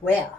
Well,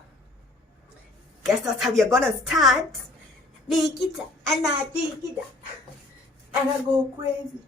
guess that's how we're gonna start. Nikita and Nikita. And I go crazy.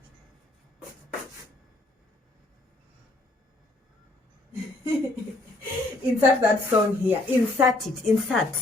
Insert that song here. Insert it. Insert.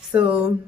So,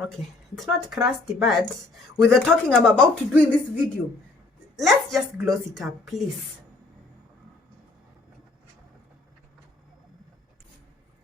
okay. It's not crusty, but with the talking I'm about to do in this video, let's just gloss it up, please.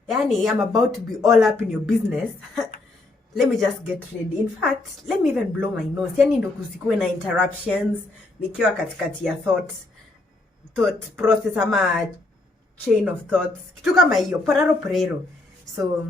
Yani, I'm about to be all up in your business. Let me just get ready. In fact, let me even blow my nose. Yani ndo kusikuwe na interruptions nikiwa katikati ya thought process ama chain of thoughts. Kitu kama hiyo, porero. So,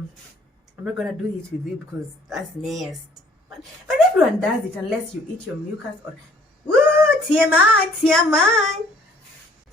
I'm not gonna do it with you because that's nasty. But everyone does it unless you eat your mucus or... Woo! TMI!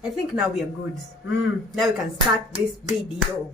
I think now we are good. Now we can start this video.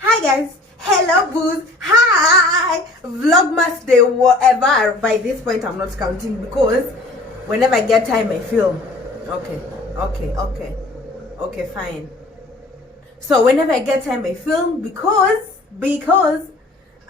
Hi guys, hello boos, hi, vlogmas day, whatever. By this point I'm not counting because whenever I get time I film. Okay, fine. So whenever I get time I film because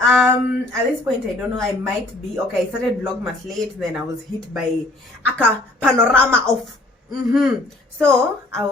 at this point I don't know, I might be okay. I started vlogmas late, then I was hit by a panorama of so I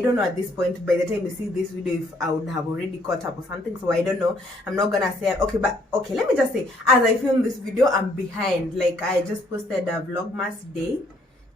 don't know at this point. By the time you see this video, if I would have already caught up or something, so I don't know. I'm not gonna say okay, but okay, let me just say, as I film this video, I'm behind. Like, I just posted a vlogmas day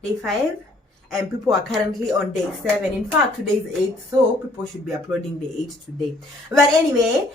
5, and people are currently on day 7. In fact, today is 8, so people should be uploading day 8 today. But anyway,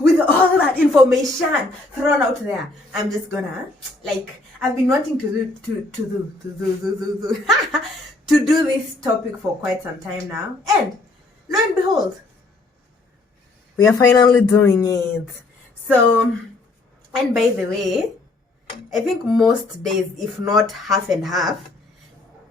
with all that information thrown out there, I'm just gonna, like, I've been wanting to do this topic for quite some time now, and lo and behold, we are finally doing it. So, and by the way, I think most days, if not half and half,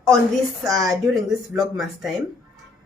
on this during this vlogmas time,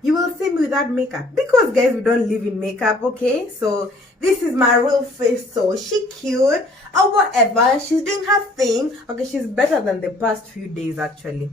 you will see me without makeup, because guys, we don't live in makeup, okay? So this is my real face. So she cute or whatever, she's doing her thing. Okay, she's better than the past few days actually,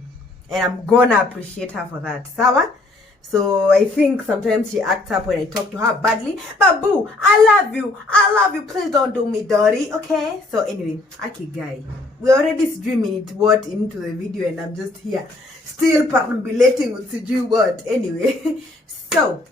and I'm gonna appreciate her for that. Sawa? So I think sometimes she acts up when I talk to her badly, but boo, I love you, please don't do me dirty, okay? So anyway, okay guy, we already streaming it into the video, and I'm just here still perambulating with sijui what. Anyway, so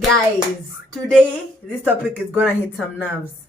guys, today this topic is gonna hit some nerves.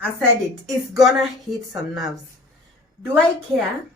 I said it's gonna hit some nerves. Do I care?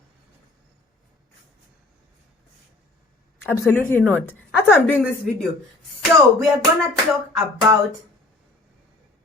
Absolutely not. That's why I'm doing this video. So we are gonna talk about,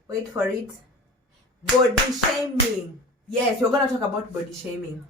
wait for it, body shaming. Yes, we're gonna talk about body shaming.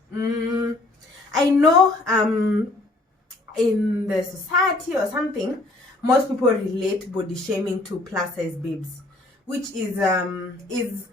I know in the society or something, most people relate body shaming to plus size babes, which is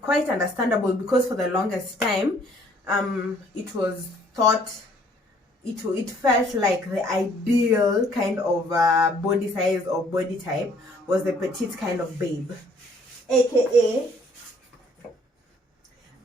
quite understandable, because for the longest time it was thought, it felt like the ideal kind of body size or body type was the petite kind of babe, aka.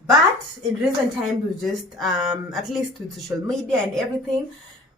But in recent times, we just at least with social media and everything,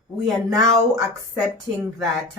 we are now accepting that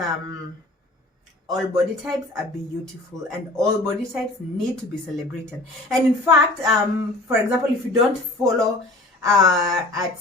all body types are beautiful and all body types need to be celebrated. And in fact, for example, if you don't follow I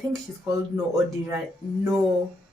think she's called No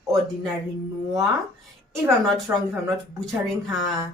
Ordinary Noir, if I'm not wrong, if I'm not butchering her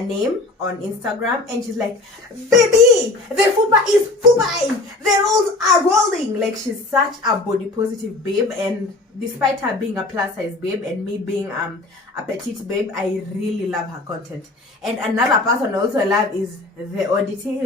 name on Instagram, and she's like, baby, the fupa is fupai, the rolls are rolling. Like, she's such a body positive babe, and despite her being a plus size babe and me being a petite babe, I really love her content. And another person I also love is the Oddity,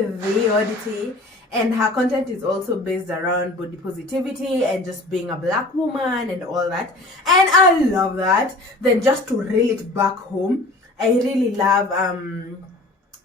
and her content is also based around body positivity and just being a black woman and all that, and I love that. Then just to reel it back home, I really love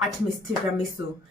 at Miss Tiramisu.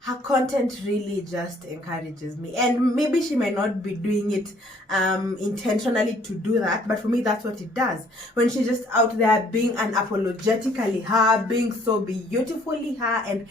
Her content really just encourages me, and maybe she might not be doing it intentionally to do that, but for me that's what it does. When she's just out there being unapologetically her, being so beautifully her, and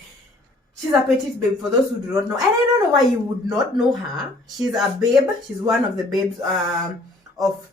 she's a petite babe, for those who do not know. And I don't know why you would not know her. She's a babe. She's one of the babes of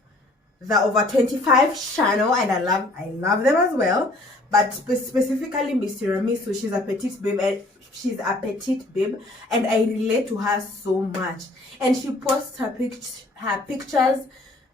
the over 25 channel, and I love them as well. But specifically Miss Tiramisu, she's a petite babe, and I relate to her so much. And she posts her pictures,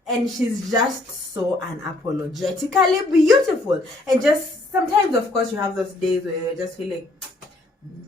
and she's just so unapologetically beautiful. And just sometimes, of course, you have those days where you're just feeling,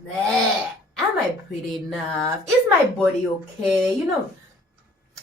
nah, am I pretty enough? Is my body okay? You know.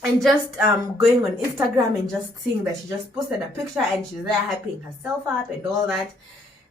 And just going on Instagram and just seeing that she just posted a picture and she's there hyping herself up and all that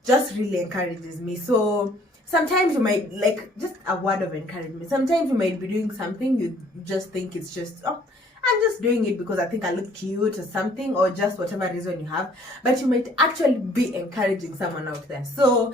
just really encourages me. So sometimes you might, like, just a word of encouragement. Sometimes you might be doing something, you just think it's just, oh, I'm just doing it because I think I look cute or something, or just whatever reason you have. But you might actually be encouraging someone out there. So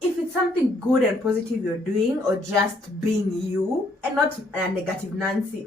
if it's something good and positive you're doing, or just being you and not a negative Nancy,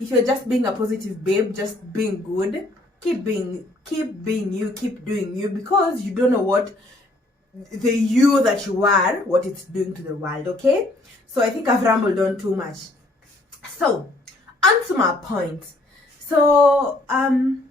if you're just being a positive babe, just being good, keep being you, keep doing you, because you don't know what the you that you are, what it's doing to the world. Okay, so I think I've rambled on too much. So on to my point. So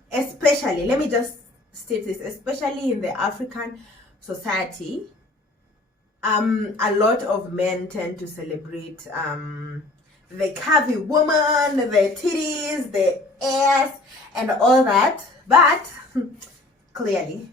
especially, let me just state this, especially in the African society, a lot of men tend to celebrate the curvy woman, the titties, the ass, and all that. But clearly,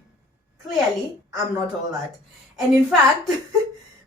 I'm not all that. And in fact,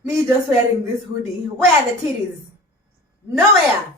me just wearing this hoodie, where are the titties? Nowhere.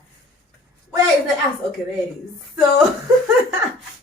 Where is the ass? Okay, there it is. So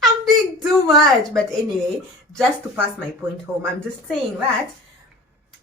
I'm doing too much. But anyway, just to pass my point home, I'm just saying that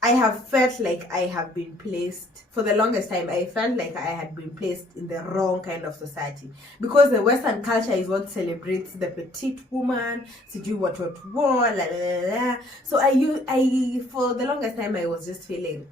I have felt like I have been placed, for the longest time, I felt like I had been placed in the wrong kind of society. Because the Western culture is what celebrates the petite woman, what, la la la la. So I for the longest time, I was just feeling,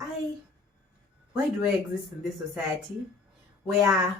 why do I exist in this society where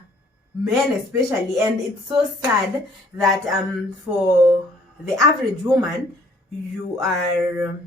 men especially, and it's so sad that for the average woman, you are,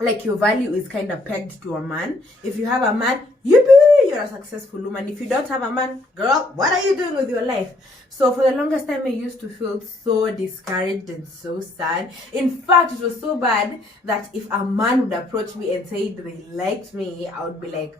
like, your value is kind of pegged to a man. If you have a man, yippee, you're a successful woman. If you don't have a man, girl, what are you doing with your life? So for the longest time, I used to feel so discouraged and so sad. In fact, it was so bad that if a man would approach me and say they liked me, I would be like,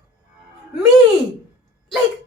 me? Like,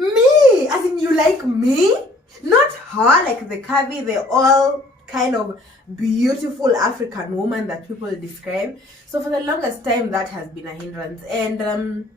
me? As in, you like me? Not her, like the curvy, the all kind of beautiful African woman that people describe. So for the longest time, that has been a hindrance. And I'm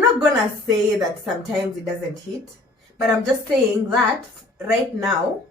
not gonna say that sometimes it doesn't hit, but I'm just saying that right now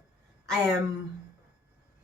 I am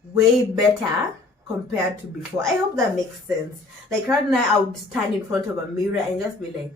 way better compared to before. I hope that makes sense. Like right now, I would stand in front of a mirror and just be like,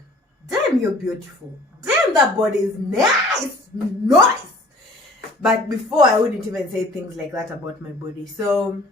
damn, you're beautiful. Damn, that body is nice. But before, I wouldn't even say things like that about my body. So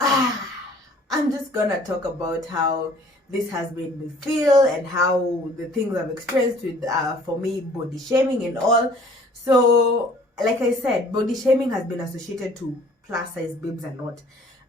I'm just gonna talk about how this has made me feel and how the things I've experienced with for me, body shaming and all. So like I said, body shaming has been associated to plus size babes a lot,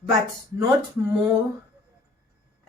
but not more,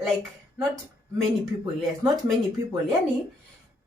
like not many people. Yes, not many people. Yani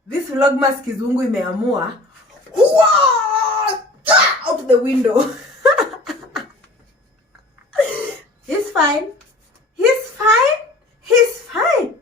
this vlogmas kizungu imeamua out the window. He's fine.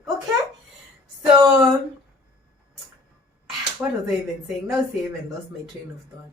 Okay. So what was I even saying? Now see, I even lost my train of thought.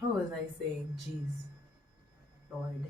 What was I saying? Jeez, Lord.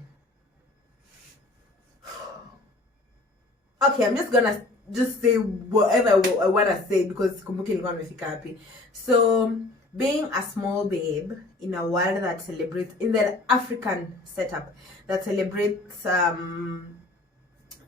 Okay, I'm just gonna say whatever I wanna say because kumbuki nilikuwa nimefika happy. So being a small babe in a world that celebrates, in the African setup that celebrates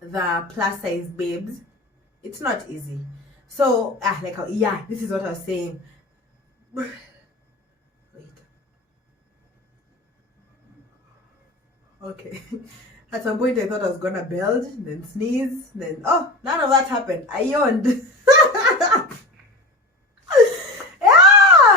the plus size babes, it's not easy. So this is what I was saying. Wait. Okay. At some point I thought I was gonna build, then sneeze, then none of that happened. I yawned.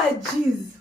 Jeez.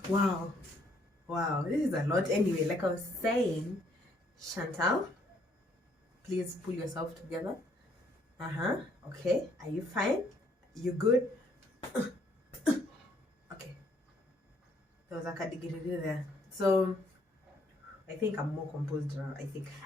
Wow, this is a lot. Anyway, like I was saying, Chantal, please pull yourself together. Okay, are you fine? You good? Okay, there was a category there. So I think I'm more composed now. I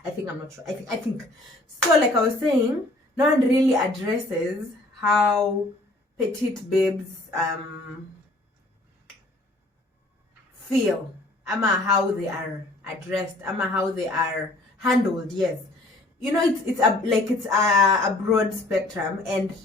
think I'm not sure. I think so. Like I was saying, no one really addresses how petite babes feel, ama how they are addressed, ama how they are handled. Yes, you know, it's a broad spectrum, and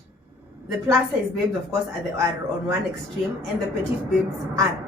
the plus size babes, of course, are on one extreme, and the petite babes are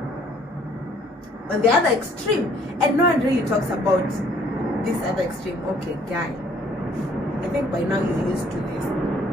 on the other extreme, and no one really talks about this other extreme. Okay, guy, I think by now you're used to these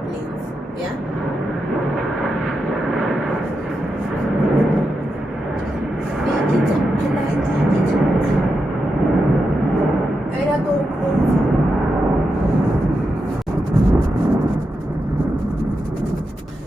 planes, yeah?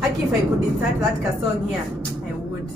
Aki, if I could insert that song here, I would,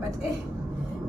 but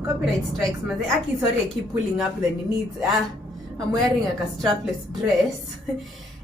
copyright strikes, man. Aki, sorry, I keep pulling up the needs. I'm wearing a strapless dress.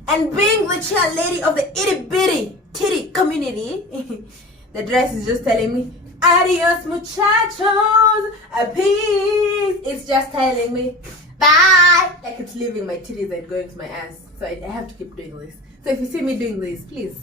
And being the chair lady of the itty bitty titty community, the dress is just telling me, adios muchachos, a peace. It's just telling me, bye. Like it's leaving my titties and going to my ass. So I have to keep doing this. So if you see me doing this, please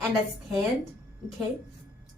understand, okay?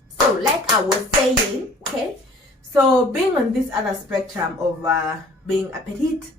So like I was saying, okay? So being on this other spectrum of being a petite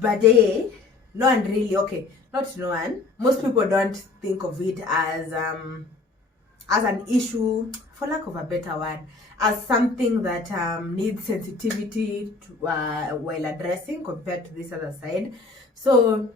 bade, no one really, okay, not no one, most people don't think of it as an issue, for lack of a better word, as something that needs sensitivity to, while addressing compared to this other side. So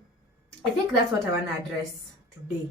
I think that's what I want to address today.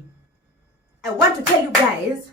I want to tell you guys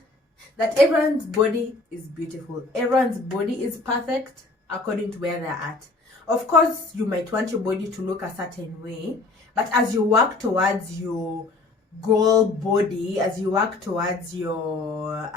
that everyone's body is beautiful. Everyone's body is perfect according to where they're at. Of course, you might want your body to look a certain way, but as you work towards your goal body, as you work towards your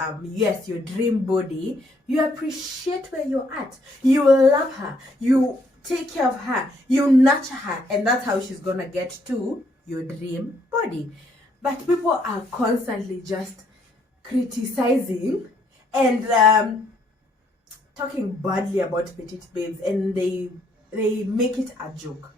your dream body, you appreciate where you're at. You love her, you take care of her, you nurture her, and that's how she's gonna get to your dream body. But people are constantly just criticizing and talking badly about petite babes, and they make it a joke.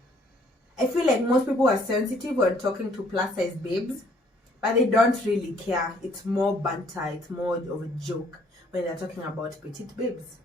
I feel like most people are sensitive when talking to plus size babes, but they don't really care. It's more banter, it's more of a joke when they're talking about petite babes.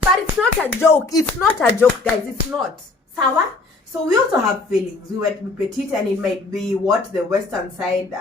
But it's not a joke. It's not a joke, guys. It's not. Sawa? So we also have feelings. We might be petite, and it might be what the Western side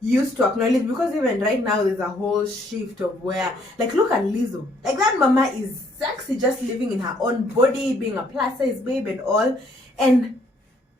used to acknowledge, because even right now there's a whole shift of where, like, look at Lizzo. Like, that mama is sexy, just living in her own body, being a plus size babe and all, and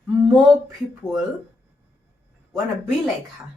more people want to be like her.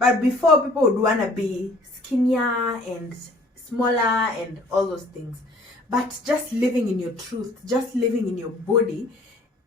But before, people would want to be skinnier and smaller and all those things. But just living in your truth, just living in your body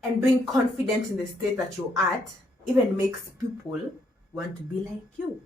and being confident in the state that you're at even makes people want to be like you.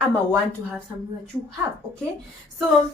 I'ma want to have something that you have, okay? So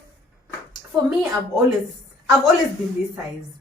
for me, I've always been this size.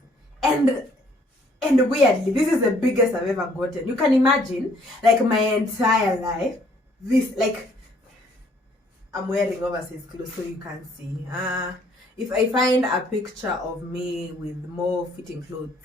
And weirdly, this is the biggest I've ever gotten. You can imagine, like, my entire life, this, like, I'm wearing oversized clothes so you can see. If I find a picture of me with more fitting clothes,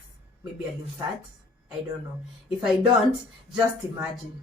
maybe I'll insert. I don't know. If I don't, just imagine.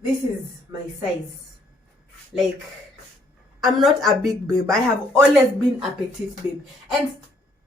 This is my size. Like, I'm not a big babe. I have always been a petite babe. And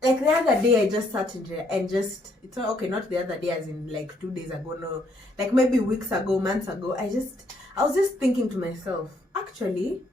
like the other day, I just sat in there and just, it's not okay, not the other day as in like 2 days ago, no. Like maybe weeks ago, months ago, I was just thinking to myself, actually,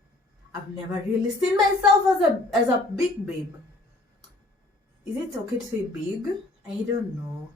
I've never really seen myself as a big babe. Is it okay to say big? I don't know.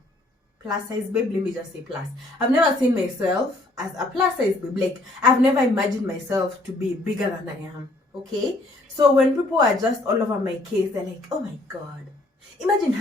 Plus size babe, let me just say plus. I've never seen myself as a plus size babe. Like, I've never imagined myself to be bigger than I am. Okay? So when people are just all over my case, they're like, oh my God. Imagine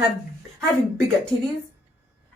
having bigger titties.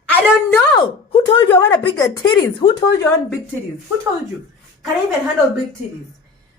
I don't know. Who told you I want a bigger titties? Who told you I want big titties? Who told you? Can I even handle big titties?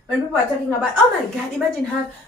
When people are talking about, oh my God, imagine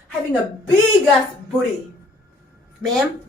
having a big ass booty. Ma'am?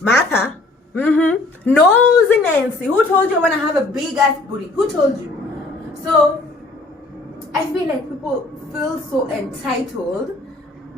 Martha? Nosy Nancy. Who told you I want to have a big ass booty? Who told you? So, I feel like people feel so entitled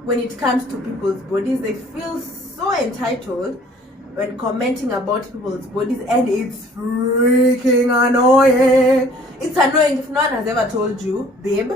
when it comes to people's bodies. They feel so entitled when commenting about people's bodies, and it's freaking annoying. It's annoying. If no one has ever told you, babe,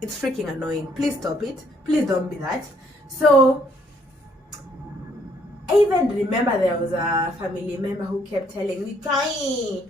it's freaking annoying. Please stop it. Please don't be that. So I even remember there was a family member who kept telling me, Kai,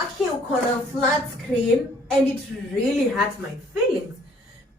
okay, on a flat screen, and it really hurt my feelings.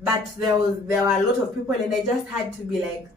But there were a lot of people, and I just had to be like,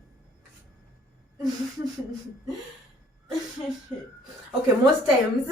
okay, most times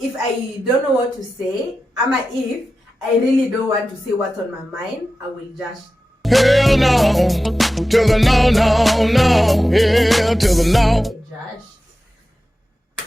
if I don't know what to say, if I really don't want to say what's on my mind, I will just hell no to the no, hell to the no. Just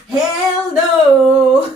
hell no.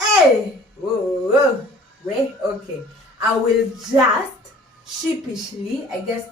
Hey, whoa, wait, okay. I will just sheepishly, I guess.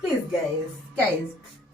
Please, guys.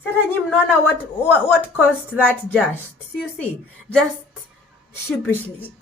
What caused that? Just you see, just sheepishly,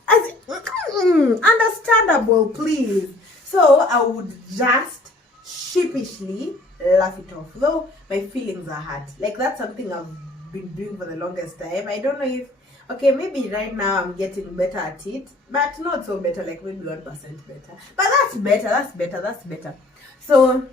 understandable, please. So I would just sheepishly laugh it off, though my feelings are hurt. Like, that's something I've been doing for the longest time. I don't know if, okay, maybe right now I'm getting better at it, but not so better, like maybe 1% better. But that's better. So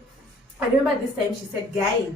I remember this time she said, guy,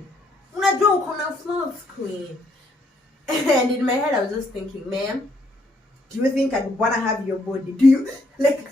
unajua uko na full screen. And in my head I was just thinking, ma'am, do you think I'd wanna have your body? Do you like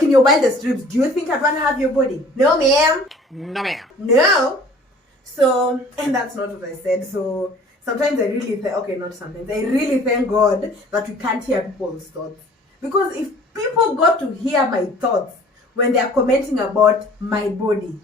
in your wildest dreams, do you think I'd wanna have your body? No, ma'am. No, ma'am. No. So, and that's not what I said. So sometimes I really thank God that we can't hear people's thoughts. Because if people got to hear my thoughts when they are commenting about my body,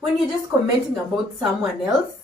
when you're just commenting about someone else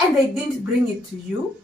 and they didn't bring it to you,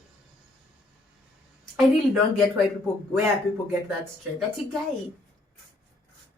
I really don't get where people get that strength. That guy,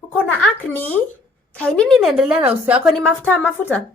uko na acne? Kai nini inaendelea na uso yako? Ni mafuta?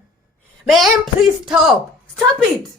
Man, please stop it.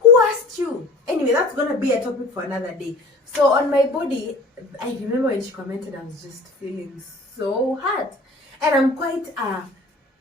Who asked you? Anyway, that's gonna be a topic for another day. So on my body, I remember when she commented, I was just feeling so hurt. And I'm quite a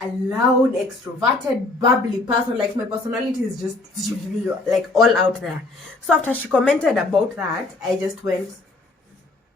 loud, extroverted, bubbly person. Like, my personality is just like all out there. So after she commented about that, I just went,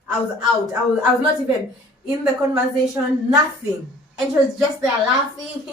I was out. I was not even in the conversation, nothing. And she was just there laughing.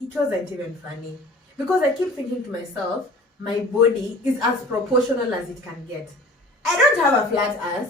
It wasn't even funny. Because I keep thinking to myself, my body is as proportional as it can get. I don't have a flat ass.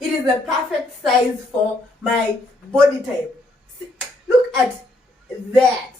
It is the perfect size for my body type. See, look at that.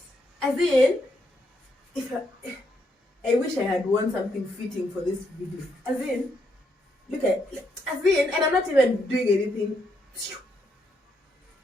As in, I wish I had worn something fitting for this video. As in, and I'm not even doing anything.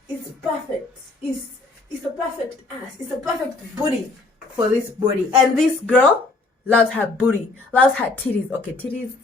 It's perfect. It's a perfect ass. It's a perfect booty for this body. And this girl loves her booty, loves her titties. Okay, titties.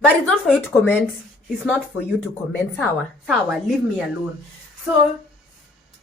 But it's not for you to comment. It's not for you to comment. Sawa, leave me alone. So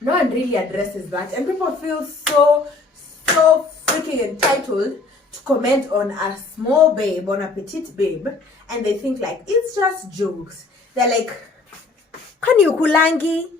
no one really addresses that. And people feel so freaking entitled to comment on a small babe, on a petite babe. And they think like, it's just jokes. They're like, kani ukulangi?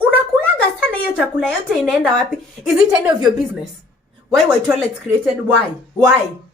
Unakulanga sana hiyo chakula yote inaenda wapi? Is it any of your business? Why were toilets created? Why?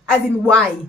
As in why?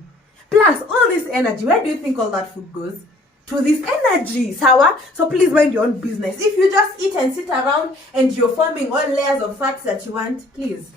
Plus, all this energy, where do you think all that food goes? To this energy, sawa? So please mind your own business. If you just eat and sit around and you're forming all layers of fats that you want, please.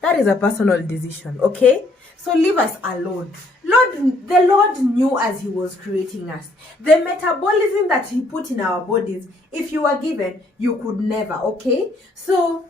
That is a personal decision, okay? So leave us alone. The Lord knew as he was creating us. The metabolism that he put in our bodies, if you were given, you could never, okay? So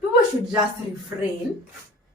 people should just refrain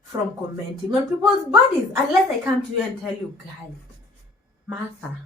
from commenting on people's bodies. Unless I come to you and tell you, guys, Martha,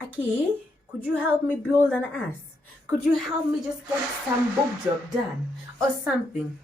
Aki, could you help me build an ass? Could you help me just get some boob job done? Or something.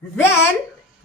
Then,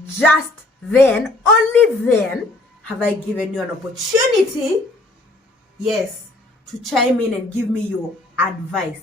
just then, only then, have I given you an opportunity, yes, to chime in and give me your advice.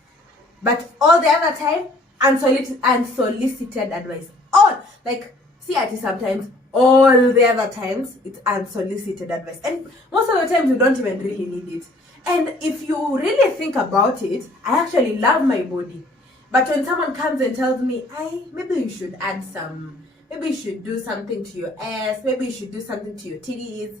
But all the other time, unsolicited advice. All, like, see, sometimes All the other times, it's unsolicited advice. And most of the times, you don't even really need it. And if you really think about it, I actually love my body. But when someone comes and tells me, maybe you should add some, maybe you should do something to your ass, maybe you should do something to your titties,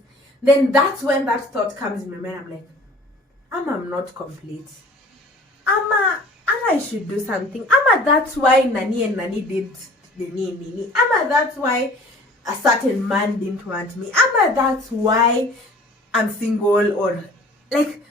then that's when that thought comes in my mind. I'm like, I'm not complete. I should do something. That's why Nani and Nani did the Nini. That's why a certain man didn't want me. That's why I'm single. Or like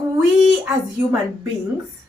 we as human beings,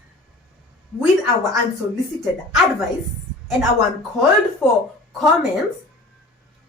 with our unsolicited advice and our uncalled for comments,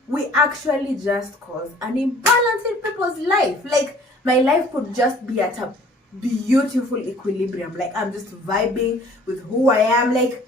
we actually just cause an imbalance in people's life. Like, my life could just be at a beautiful equilibrium. Like, I'm just vibing with who I am. Like,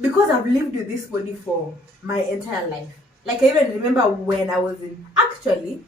because I've lived with this body for my entire life. Like, I even remember when I was actually,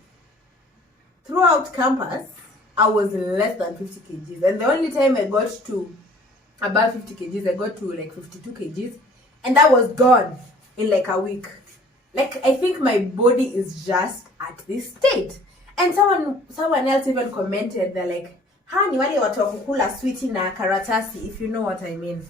throughout campus, I was less than 50 kgs. And the only time I got to about 50 kgs, I got to like 52 kgs. And that was gone in like a week. Like, I think my body is just at this state. And someone else even commented, they're like, ni wale watu wa kukula sweetie na karatasi, if you know what I mean.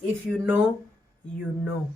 If you know, you know.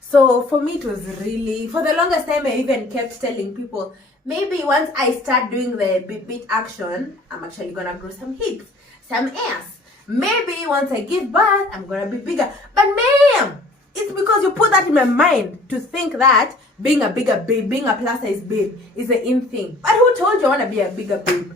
So for me, it was really, for the longest time, I even kept telling people, maybe once I start doing the beat action, I'm actually gonna grow some hips, some ass. Maybe once I give birth, I'm gonna be bigger. But ma'am, it's because you put that in my mind to think that being a bigger babe, being a plus size babe is the in thing. But who told you I want to be a bigger babe?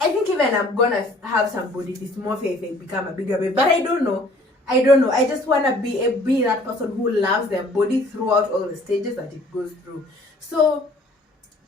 I think even I'm gonna have some body dysmorphia if I become a bigger babe. But I don't know. I just want to be that person who loves their body throughout all the stages that it goes through. So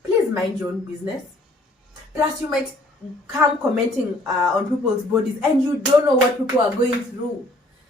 please mind your own business. Plus, you might come commenting on people's bodies and you don't know what people are going through.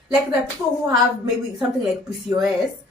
Like, the people who have maybe something like PCOS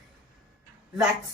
that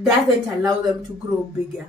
doesn't allow them to grow bigger.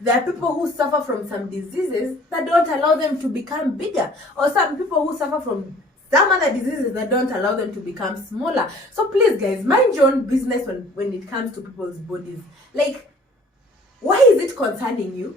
There are people who suffer from some diseases that don't allow them to become bigger. Or some people who suffer from some other diseases that don't allow them to become smaller. So please, guys, mind your own business when it comes to people's bodies. Like, why is it concerning you?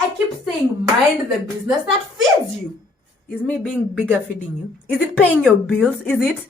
I keep saying mind the business that feeds you. Is me being bigger feeding you? Is it paying your bills? Is it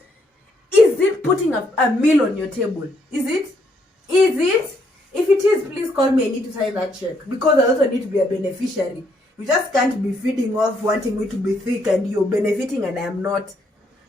putting a meal on your table? Is it? If it is, please call me. I need to sign that check. Because I also need to be a beneficiary. You just can't be feeding off wanting me to be thick and you're benefiting and I am not.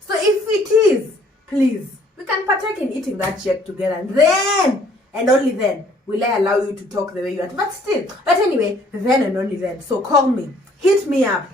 So if it is, please, we can partake in eating that check together. And then, and only then, will I allow you to talk the way you want. But anyway, then and only then. So call me. Hit me up.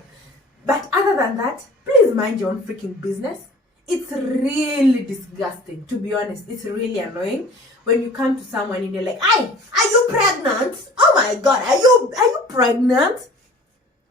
But other than that, please mind your own freaking business. It's really disgusting, to be honest. It's really annoying when you come to someone and you're like, "Hey, are you pregnant? Oh my God, are you pregnant?"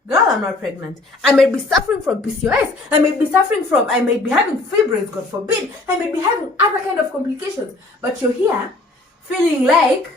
Girl, I'm not pregnant. I may be suffering from PCOS. I may be having fibroids, God forbid. I may be having other kind of complications. But you're here feeling like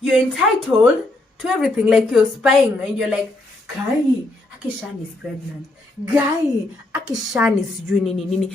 you're entitled to everything, like you're spying and you're like, "Guy, Akishan is pregnant. Guy, Akishan is doing nini.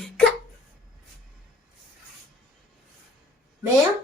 Ma'am?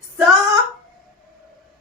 So,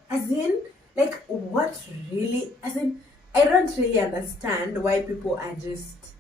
as in, like, what really, as in, I don't really understand why people are just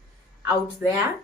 out there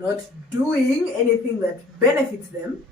not doing anything that benefits them,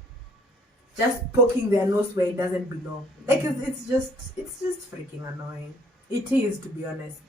just poking their nose where it doesn't belong. Like, it's just freaking annoying. It is, to be honest.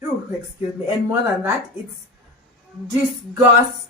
Oh, excuse me. And more than that, it's disgusting.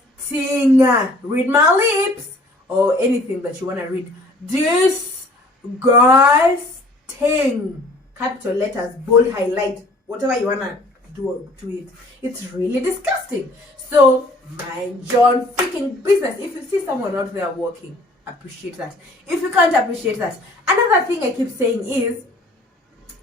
Read my lips or anything that you want to read. Disgusting. Capital letters, bold, highlight, whatever you want to do to it. It's really disgusting. So mind your freaking business. If you see someone out there walking, appreciate that. If you can't appreciate that, another thing I keep saying is,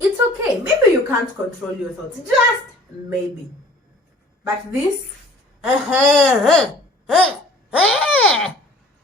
it's okay. Maybe you can't control your thoughts. Just maybe. But this,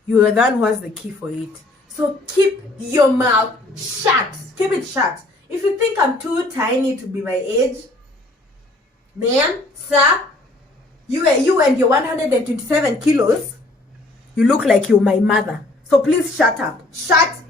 you are the one who has the key for it. So keep your mouth shut. Keep it shut. If you think I'm too tiny to be my age, man, sir, you and your 127 kilos, you look like you're my mother. So please shut up. Shut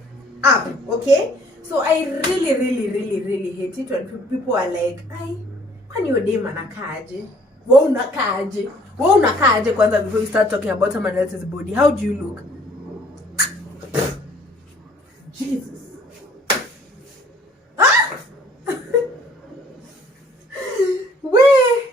up, okay? So I really hate it when people are like, "Ai, kwani your day manakaje? Wewe unakaje? Wewe unakaje kwanza before you start talking about someone else's body? How do you look?" Jesus.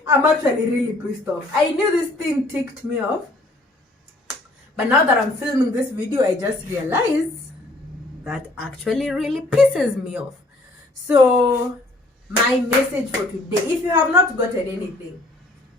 I'm actually really pissed off. I knew this thing ticked me off, but now that I'm filming this video, I just realized that actually really pisses me off. So my message for today, if you have not gotten anything,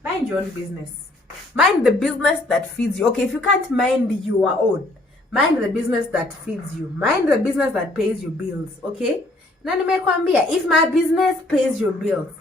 mind your own business. Mind the business that feeds you. Okay, if you can't mind your own, mind the business that feeds you. Mind the business that pays your bills, okay? Na nimekwambia, if my business pays your bills,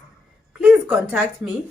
please contact me.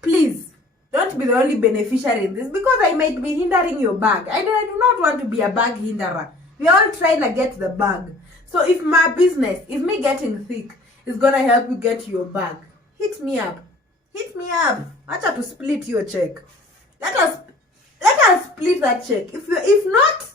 Please don't be the only beneficiary in this, because I might be hindering your bag. I do not want to be a bag hinderer. We are all trying to get the bag. So if my business, if me getting thick is gonna help you get your bag, hit me up. Hit me up. Acha to split your check. Let us split that check. If not,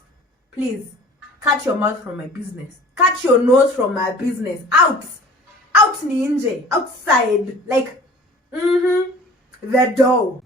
please cut your mouth from my business. Cut your nose from my business. Out ni nje. Outside. Like, the door.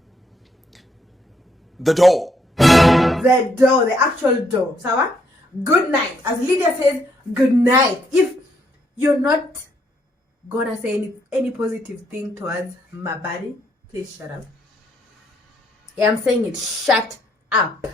The door. The door. The actual door. Sawa? Good night. As Lydia says, good night. If you're not gonna say any positive thing towards my body, please shut up. Yeah, I'm saying it. Shut up.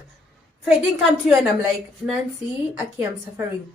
If I didn't come to you and I'm like, Nancy, okay, I'm suffering.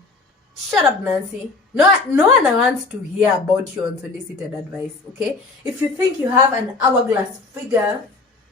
Shut up, Nancy. No one wants to hear about your unsolicited advice, okay? If you think you have an hourglass figure,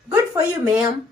good for you, ma'am,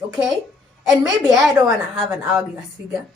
okay? And maybe I don't want to have an hourglass figure.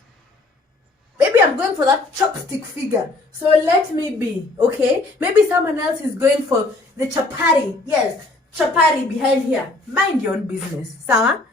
Maybe I'm going for that chopstick figure. So let me be, okay? Maybe someone else is going for the chapati. Yes, chapati behind here. Mind your own business, sawa?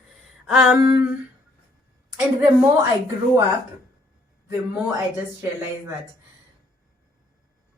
And the more I grow up, the more I just realize that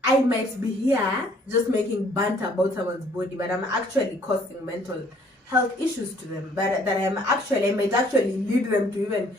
I might be here just making banter about someone's body, but I'm actually causing mental health issues to them. But that I might actually lead them to even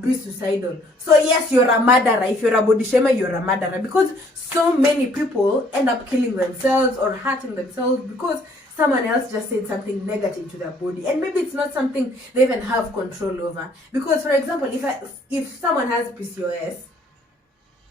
be suicidal. So yes, you're a murderer. If you're a body shamer, you're a murderer, because so many people end up killing themselves or hurting themselves because someone else just said something negative to their body, and maybe it's not something they even have control over. Because, for example, if someone has PCOS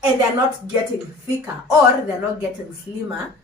and they're not getting thicker or they're not getting slimmer,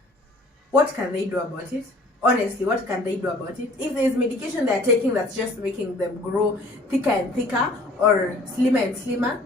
what can they do about it? Honestly, what can they do about it? If there's medication they're taking that's just making them grow thicker and thicker or slimmer and slimmer,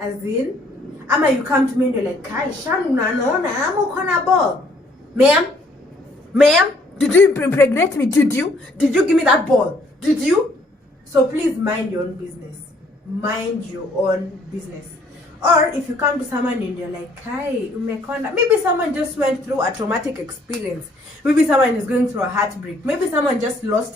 as in, ama you come to me and you're like, Kai, Shan, unaona, amo kona ball. Ma'am, did you impregnate me? Did you give me that ball? Did you? So please mind your own business. Mind your own business. Or if you come to someone and you're like, Kai, umekonda. Maybe someone just went through a traumatic experience. Maybe someone is going through a heartbreak. Maybe someone just lost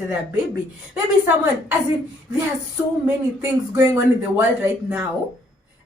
their baby. Maybe someone, as in, there are so many things going on in the world right now,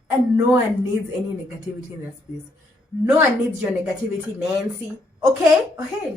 and no one needs any negativity in their space. No one needs your negativity, Nancy. Okay,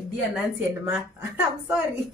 dear Nancy and Martha. I'm sorry.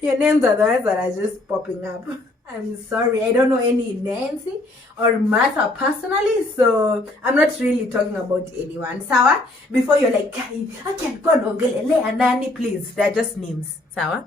Your names are the ones that are just popping up. I'm sorry. I don't know any Nancy or Martha personally, so I'm not really talking about anyone. Sawa? Before you're like, I can't go no gelele and Nani, please. They're just names. Sawa?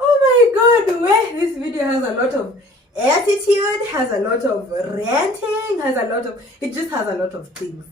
Oh my God, this video has a lot of attitude, has a lot of ranting, it just has a lot of things.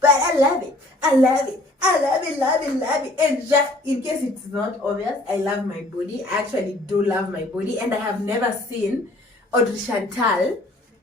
But I love it. Love it. And just in case it's not obvious, I love my body. I actually do love my body, and I have never seen Audrey Chantal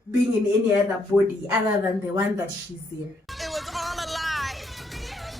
being in any other body other than the one that she's in. It was all a lie.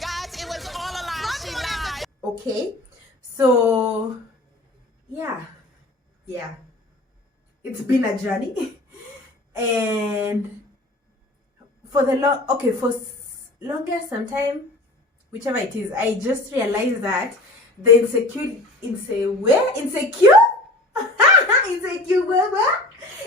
Guys, it was all a lie. She lied. Okay? So, yeah. It's been a journey. And for longest sometime, whichever it is, I just realized that the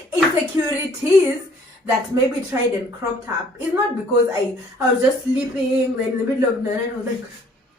insecurities that maybe tried and cropped up is not because I was just sleeping, then in the middle of the night I was like,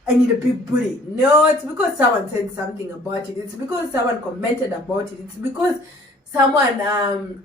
I need a big booty. No, it's because someone said something about it. It's because someone commented about it. It's because someone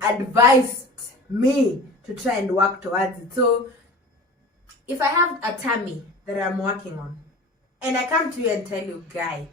advised me to try and work towards it. So if I have a tummy that I'm working on, and I come to you and tell you, guy,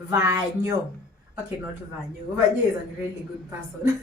Vanyo. Okay, not Vanyo. Vanyo is a really good person.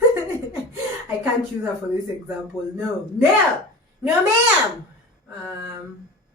I can't use her for this example. No, ma'am.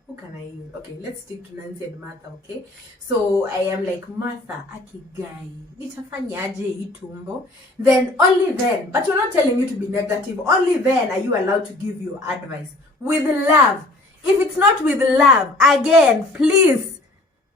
Who can I use? Okay, let's stick to Nancy and Martha, okay? So I am like, Martha, aki guy, nitafanyaje itumbo? Then, only then, but you're not telling you to be negative, only then are you allowed to give you advice. With love. If it's not with love, again, please,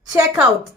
check out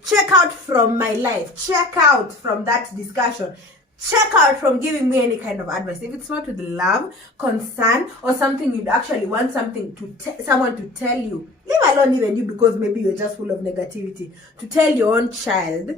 from my life. Check out from that discussion. Check out from giving me any kind of advice. If it's not with love, concern, or something you'd actually want something to someone to tell you, leave alone even you, because maybe you're just full of negativity, to tell your own child,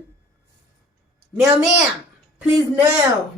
no ma'am, please no.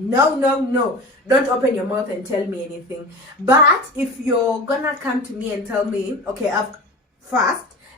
Don't open your mouth and tell me anything. But if you're gonna come to me and tell me, okay,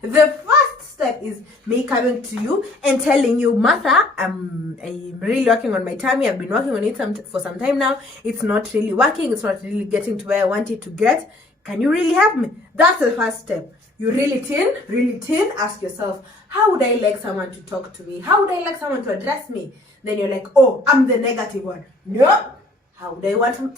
the first step is me coming to you and telling you, Martha, I'm really working on my tummy. I've been working on it for some time now. It's not really working. It's not really getting to where I want it to get. Can you really help me? That's the first step. You really thin, ask yourself, how would I like someone to talk to me? How would I like someone to address me? Then you're like, oh, I'm the negative one. No. How would I want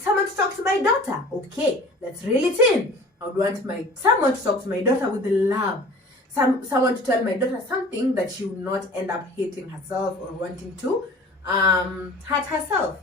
someone to talk to my daughter? Okay, that's really thin. I would want someone to talk to my daughter with love. Someone to tell my daughter something that she would not end up hating herself or wanting to hurt herself.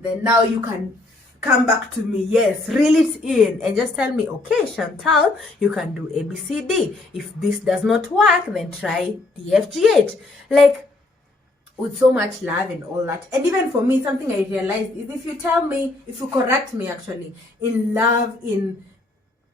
Then now you can come back to me, yes, reel it in, and just tell me, okay, Chantal, you can do ABCD. If this does not work, then try DFGH. Like, with so much love and all that. And even for me, something I realized is if you correct me actually, in love, in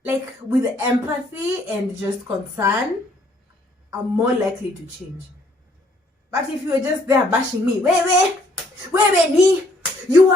like with empathy and just concern, I'm more likely to change. But if you're just there bashing me, wewe ni you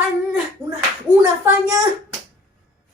unafanya,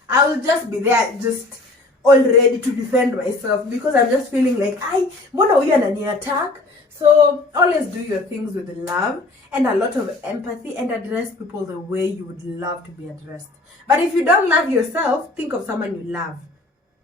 I will just be there just all ready to defend myself, because I'm just feeling like mbona huyu anani attack. So always do your things with love and a lot of empathy, and address people the way you would love to be addressed. But if you don't love yourself, think of someone you love.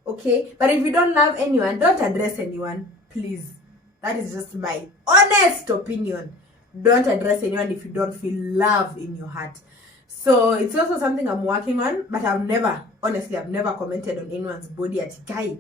Okay? But if you don't love anyone, don't address anyone. Please. That is just my honest opinion. Don't address anyone if you don't feel love in your heart. So it's also something I'm working on, but I've never commented on anyone's body at Kai.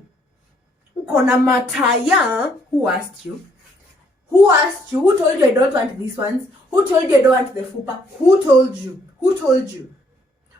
Ukona mataya. Who asked you? Who asked you? Who told you I don't want these ones? Who told you I don't want the fupa? Who told you?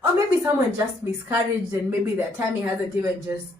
Or maybe someone just miscarriaged and maybe their tummy hasn't even just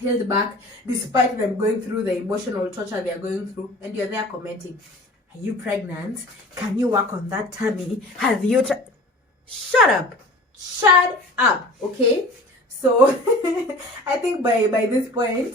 held back, despite them going through the emotional torture they are going through, and you're there commenting, are you pregnant? Can you work on that tummy? Have you Shut up, okay? So I think by this point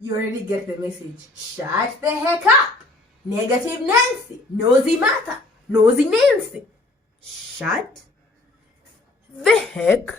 you already get the message. Shut the heck up, negative Nancy, nosy Martha, nosy Nancy. Shut the heck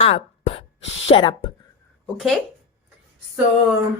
up. Shut up. Okay? So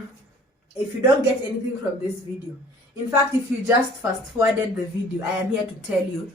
if you don't get anything from this video, in fact, if you just fast forwarded the video, I am here to tell you,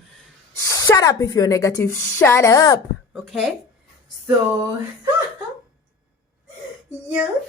shut up if you're negative. Shut up. Okay? So yeah.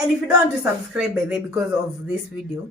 And if you don't want to subscribe by the way because of this video,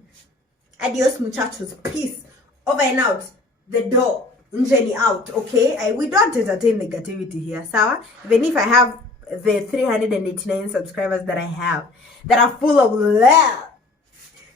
adios muchachos. Peace. Over and out. The door. Njeni out. Okay? We don't entertain negativity here. Sawa? Even if I have the 389 subscribers that I have that are full of love,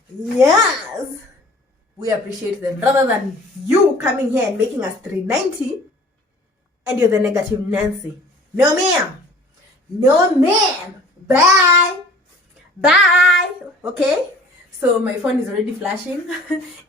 yes, we appreciate them, rather than you coming here and making us 390 and you're the negative Nancy. No ma'am. Bye. Okay, so my phone is already flashing.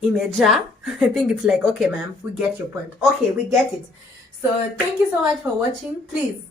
Imeja. I think it's like, okay ma'am, we get your point. Okay, we get it. So thank you so much for watching. Please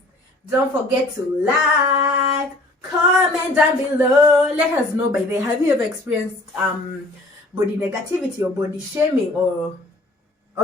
don't forget to like, comment down below. Let us know, by the way, have you ever experienced body negativity or body shaming, or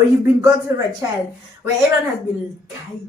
you've been gone through a child where everyone has been like,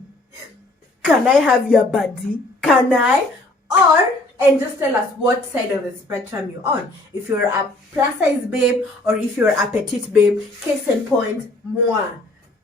can I have your body? Can I? Or and just tell us what side of the spectrum you're on. If you're a plus size babe or if you're a petite babe, case in point, moi.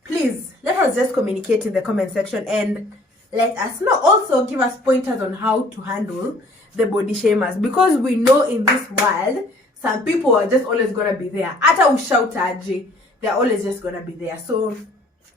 Please, let us just communicate in the comment section and let us know. Also, give us pointers on how to handle the body shamers, because we know in this world, some people are just always gonna be there. Ata ushautaji, they're always just gonna be there. So,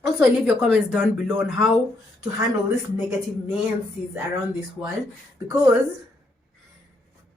also leave your comments down below on how to handle this negative Nancy's around this world, because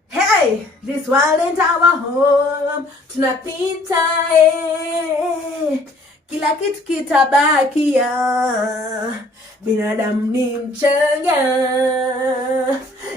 hey, this world ain't our home. Tunapita kila kitu kitabakia, binadamu ni mchanga,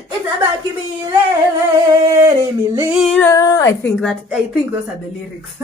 itabaki milele milele. I think those are the lyrics.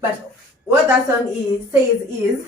But what that song says is,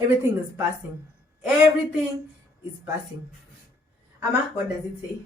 everything is passing. Everything is passing. Ama, what does it say?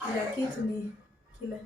Kila kitu ni kila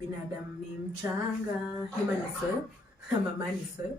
binadamu ni mchanga, human is soil, mama ni soil,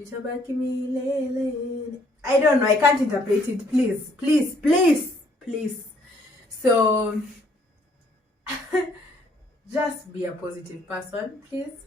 itabaki milele. I don't know, I can't interpret it. Please. So just be a positive person, please.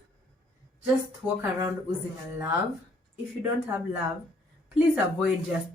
Just walk around oozing love. If you don't have love, please avoid just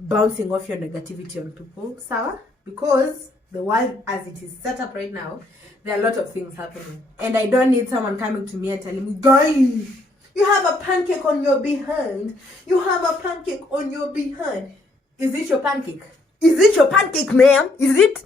bouncing off your negativity on people, sawa? Because the world as it is set up right now, there are a lot of things happening, and I don't need someone coming to me and telling me, guys, you have a pancake on your behind. You have a pancake on your behind. Is it your pancake? Is it your pancake, ma'am? Is it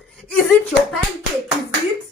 your pancake? Is it?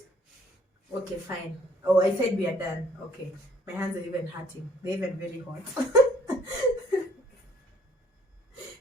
Okay, fine. Oh, I said we are done. Okay, my hands are even hurting. They're even very hot.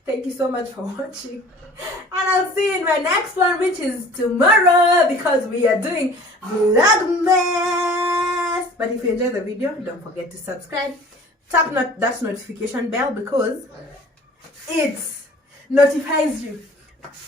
Thank you so much for watching, and I'll see you in my next one, which is tomorrow, because we are doing VLOGMAS. But if you enjoyed the video, don't forget to subscribe, tap that notification bell, because it notifies you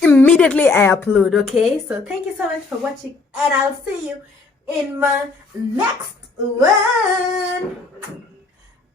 immediately I upload. Okay, so thank you so much for watching, and I'll see you in my next one.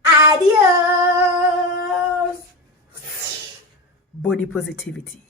Adios. Body positivity.